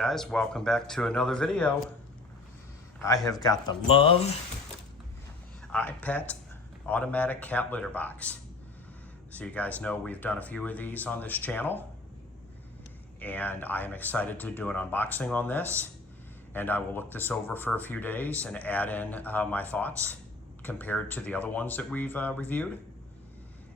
guys, welcome back to another video. I have got the HHOLOVE iPet automatic cat litter box. So you guys know we've done a few of these on this channel, and I am excited to do an unboxing on this, and I will look this over for a few days and add in my thoughts compared to the other ones that we've reviewed,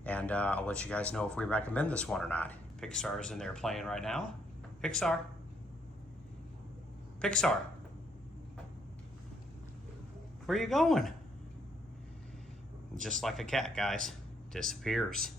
and I'll let you guys know if we recommend this one or not. Pixar's in there playing right now. Pixar. Pixar. Where are you going? Just like a cat, guys. Disappears.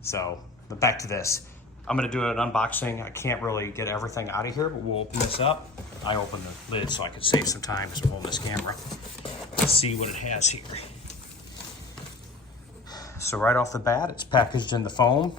So, but back to this. I'm gonna do an unboxing. I can't really get everything out of here, but we'll open this up. I opened the lid so I could save some time as I'm holding this camera. Let's see what it has here. So right off the bat, it's packaged in the foam.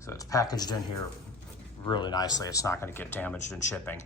So it's packaged in here really nicely. It's not going to get damaged in shipping.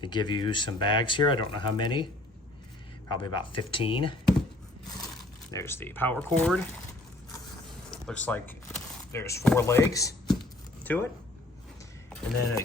They give you some bags here. I don't know how many. Probably about 15. There's the power cord. Looks like there's 4 legs to it. And then a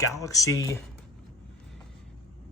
Galaxy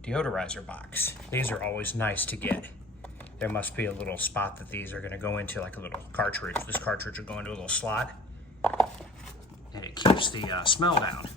deodorizer box. These are always nice to get. There must be a little spot that these are going to go into, like a little cartridge. This cartridge will go into a little slot, and it keeps the smell down.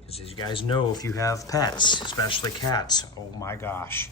Because as you guys know, if you have pets, especially cats, oh my gosh,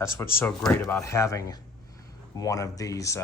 that's what's so great about having one of these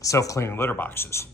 self-cleaning litter boxes.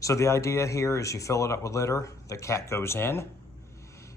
So the idea here is you fill it up with litter, the cat goes in,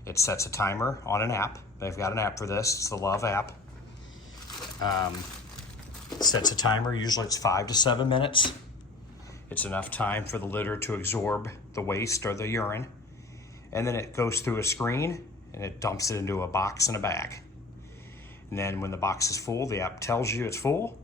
it sets a timer on an app. They've got an app for this, it's the HHOLOVE app. It sets a timer, usually it's 5 to 7 minutes. It's enough time for the litter to absorb the waste or the urine. And then it goes through a screen and it dumps it into a box and a bag. And then when the box is full, the app tells you it's full,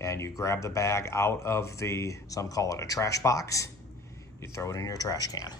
and you grab the bag out of the, some call it a trash box, you throw it in your trash can.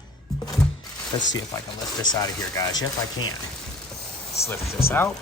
Let's see if I can lift this out of here, guys. Yep, I can. Let's lift this out.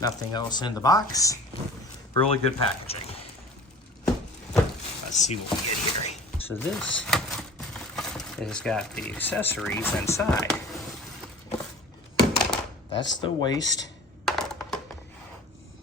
Nothing else in the box. Really good packaging. Let's see what we get here. So this has got the accessories inside. That's the waste.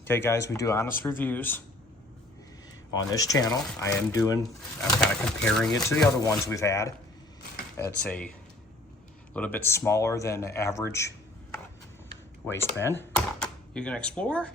Okay guys, we do honest reviews on this channel. I'm kind of comparing it to the other ones we've had. It's a little bit smaller than the average waste bin. You gonna explore?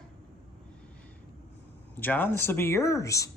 John, this will be yours.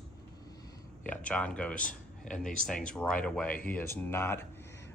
Yeah, John goes in these things right away. He is not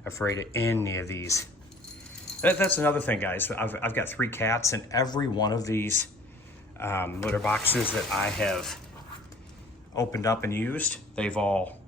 afraid of any of these. That's another thing, guys. I've got 3 cats, and every one of these litter boxes that I have opened up and used, they've all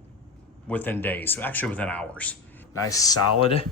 within days, actually within hours. Nice, solid.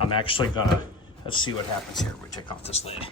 I'm actually gonna, let's see what happens here. We take off this lid.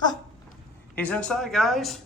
Ah, he's inside, guys.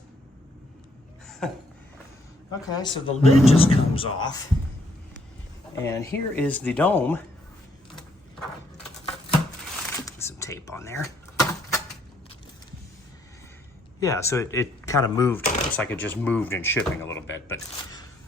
Okay, so the lid just comes off, and here is the dome. Some tape on there. Yeah, so it kind of moved. Looks like it just moved in shipping a little bit, but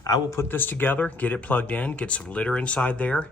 I will put this together, get it plugged in, get some litter inside there,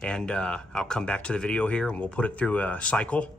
and I'll come back to the video here and we'll put it through a cycle,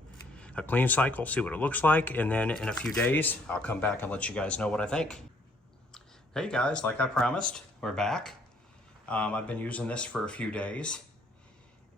a clean cycle, see what it looks like, and then in a few days, I'll come back and let you guys know what I think. Hey guys, like I promised, we're back. I've been using this for a few days,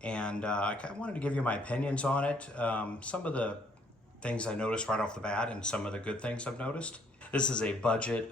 and I wanted to give you my opinions on it. Some of the things I noticed right off the bat and some of the good things I've noticed. This is a budget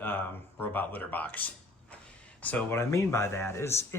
robot litter box. So what I mean by that is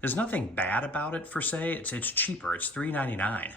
there's nothing bad about it per se. It's cheaper, it's $3.99.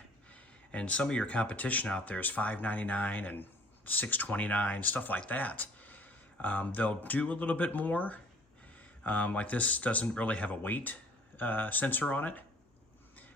And some of your competition out there is $5.99 and $6.29, stuff like that. They'll do a little bit more. Like this doesn't really have a weight sensor on it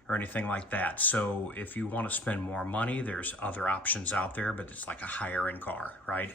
or anything like that. So if you want to spend more money, there's other options out there, but it's like a higher end car, right?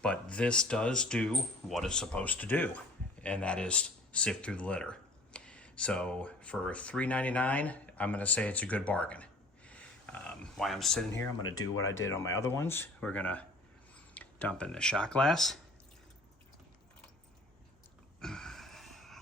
But this does do what it's supposed to do, and that is sift through the litter. So for $3.99, I'm gonna say it's a good bargain. While I'm sitting here, I'm gonna do what I did on my other ones. We're gonna dump in the shot glass.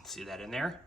See that in there?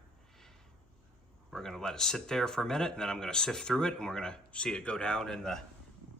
We're gonna let it sit there for a minute, and then I'm gonna sift through it, and we're gonna see it go down in the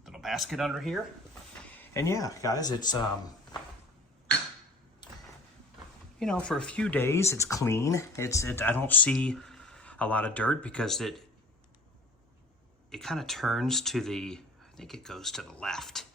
little basket under here. And yeah, guys, it's, you know, for a few days, it's clean. I don't see a lot of dirt because it kind of turns to the, I think it goes to the left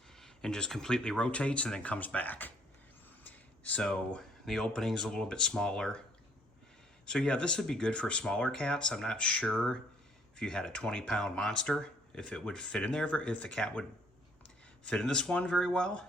and just completely rotates and then comes back. So the opening's a little bit smaller. So yeah, this would be good for smaller cats. I'm not sure if you had a 20-pound monster, if it would fit in there, if the cat would fit in this one very well.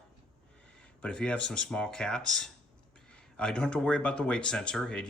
But if you have some small cats, you don't have to worry about the weight sensor. It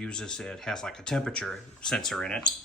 has like a temperature sensor in it.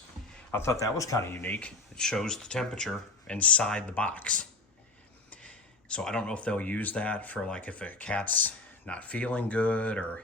I thought that was kind of unique. It shows the temperature inside the box. So I don't know if they'll use that for like if a cat's not feeling good, or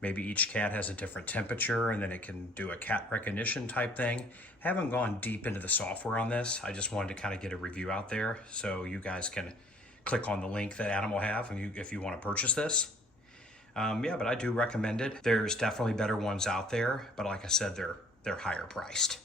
maybe each cat has a different temperature and then it can do a cat recognition type thing. I haven't gone deep into the software on this. I just wanted to kind of get a review out there so you guys can click on the link that Adam will have if you want to purchase this. Yeah, but I do recommend it. There's definitely better ones out there, but like I said, they're higher priced.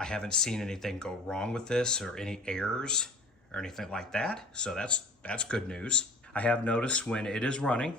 I haven't seen anything go wrong with this or any errors or anything like that, so that's good news. I have noticed when it is running,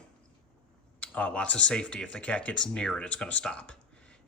lots of safety. If the cat gets near it, it's going to stop.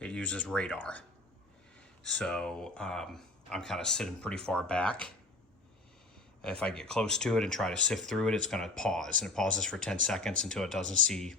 It uses radar. So I'm kind of sitting pretty far back. If I get close to it and try to sift through it, it's going to pause, and it pauses for 10 seconds until it doesn't see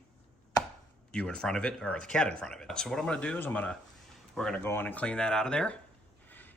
you in front of it or the cat in front of it. So what I'm going to do is we're going to go on and clean that out of there,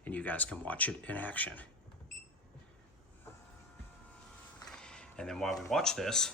and you guys can watch it in action. And then while we watch this,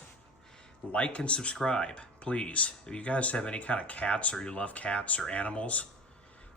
like and subscribe, please. If you guys have any kind of cats or you love cats or animals,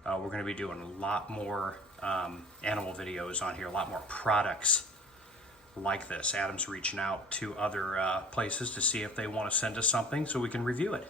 we're going to be doing a lot more animal videos on here, a lot more products like this. Adam's reaching out to other places to see if they want to send us something so we can review it.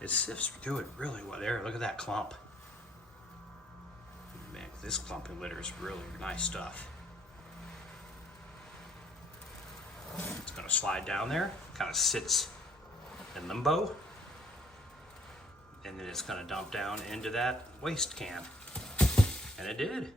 It sifts through it really well. There, look at that clump. Man, this clump of litter is really nice stuff. It's going to slide down there, kind of sits in limbo, and then it's going to dump down into that waste can. And it did.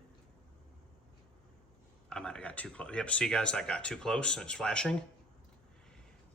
I might have got too close. Yep, see guys, I got too close and it's flashing. And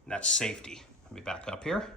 that's safety. Let me back up here.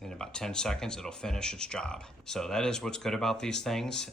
In about 10 seconds, it'll finish its job. So that is what's good about these things.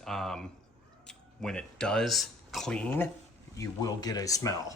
When it does clean, you will get a smell.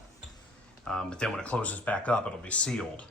But then when it closes back up, it'll be sealed.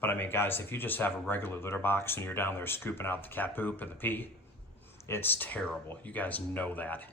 But I mean, guys, if you just have a regular litter box and you're down there scooping out the cat poop and the pee, it's terrible. You guys know that.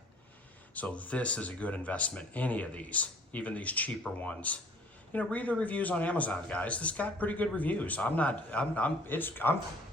So this is a good investment, any of these, even these cheaper ones. You know, read the reviews on Amazon, guys. This got pretty good reviews. I'm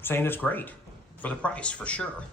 saying it's great for the price, for sure.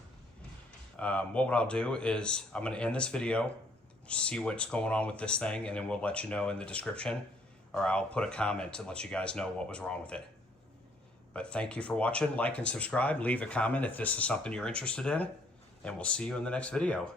What I'll do is I'm gonna end this video, see what's going on with this thing, and then we'll let you know in the description, or I'll put a comment to let you guys know what was wrong with it. But thank you for watching. Like and subscribe. Leave a comment if this is something you're interested in, and we'll see you in the next video.